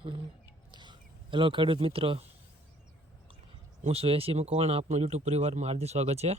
Hello ખેડૂત મિત્રો, હું છું એસી મકવાણા. આપનો યુટ્યુબ પરિવારમાં હાર્દિક સ્વાગત છે.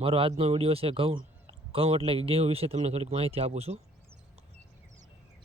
મારો આજનો વિડીયો છે ઘઉં એટલે કે ગેહું વિશે તમને થોડીક માહિતી આપું છું.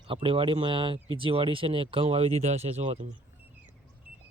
આપણી વાડીમાં બીજી વાડી છે ને, એક ઘઉં વાવી દીધા છે. જુઓ તમે,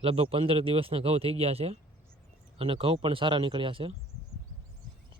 લગભગ 15 દિવસના ઘઉં થઈ ગયા છે અને ઘઉં પણ સારા નીકળ્યા છે.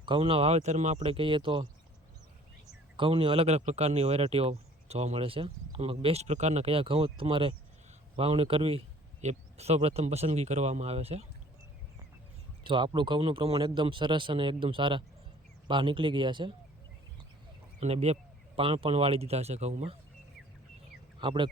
ઘઉંના વાવેતરમાં આપણે કહીએ તો ઘઉંની અલગ અલગ પ્રકારની વેરાયટીઓ જોવા મળે છે. એમાં બેસ્ટ પ્રકારના કયા ઘઉં તમારે વાવણી કરવી એ સૌપ્રથમ પસંદગી કરવામાં આવે છે. જો આપણું ઘઉંનું પ્રમાણ એકદમ સરસ અને એકદમ સારા બહાર નીકળી ગયા છે અને 2 પાણ પણ વાળી દીધા છે ઘઉંમાં. આપણે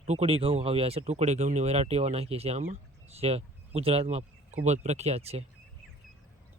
ટુકડી ઘઉં આવ્યા છે. ટુકડી ઘઉંની વેરાયટીઓ નાખી છે આમાં, જે ગુજરાતમાં ખૂબ જ પ્રખ્યાત છે.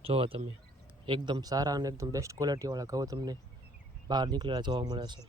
જુઓ તમે, એકદમ સારા અને એકદમ બેસ્ટ ક્વોલિટીવાળા ઘઉં તમને બહાર નીકળેલા જોવા મળે છે.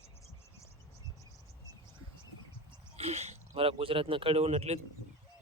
મારા ગુજરાતના ખેડૂતોને એટલી જ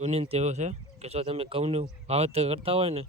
વિનંતી છે કે જો તમે ઘઉંનું વાવેતર કરતા હોય ને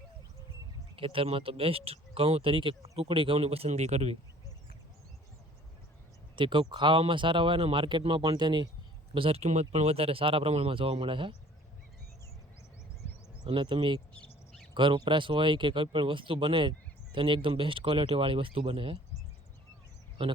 ખેતરમાં, તો બેસ્ટ ઘઉં તરીકે ટુકડી ઘઉંની પસંદગી કરવી. તે ઘઉં ખાવામાં સારા હોય ને માર્કેટમાં પણ તેની બજાર કિંમત પણ વધારે સારા પ્રમાણમાં જોવા મળે છે. અને તમે ઘર વપરાશ હોય કે કોઈ પણ વસ્તુ બને, તેની એકદમ બેસ્ટ ક્વોલિટીવાળી વસ્તુ બને છે અને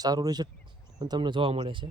સારું રિઝલ્ટ પણ તમને જોવા મળે છે.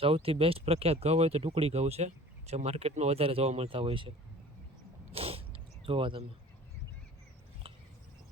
સૌથી બેસ્ટ પ્રખ્યાત ઘઉં હોય તો ટુકડી ઘઉં છે, જે માર્કેટમાં વધારે જોવા મળતા હોય છે. જોવા તમે,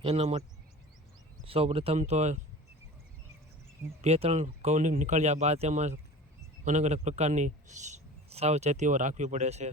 એના માટે સૌપ્રથમ તો 2-3 ઘઉં નીકળ્યા બાદ એમાં અલગ અલગ પ્રકારની સાવચેતીઓ રાખવી પડે છે.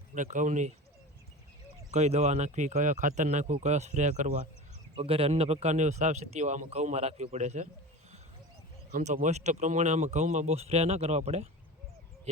આપણે ઘઉંની કઈ દવા નાખવી, કયો ખાતર નાખવું, કયો સ્પ્રે કરવા વગેરે અન્ય પ્રકારની સાવચેતીઓ આમાં ઘઉંમાં રાખવી પડે છે. આમ તો મોસ્ટ પ્રમાણે આમાં ઘઉંમાં બહુ સ્પ્રે ના કરવા પડે.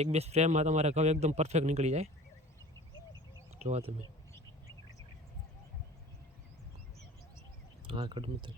1-2 સ્પ્રેમાં તમારે ઘઉં એકદમ પરફેક્ટ નીકળી જાય. જોવા તમે, હા ખેડૂત મિત્રો,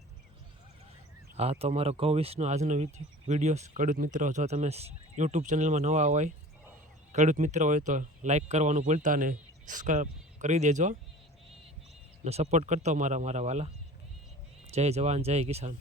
આ તો અમારો ઘઉં વિશનો આજનો વિડીયો. ખેડૂત મિત્રો, જો તમે યુટ્યુબ ચેનલમાં નવા હોય, ખેડૂત મિત્રો હોય, તો લાઈક કરવાનું ભૂલતા ને સબસ્ક્રાઈબ કરી દેજો ને સપોર્ટ કરતો મારા વાલા. જય જવાન, જય કિસાન.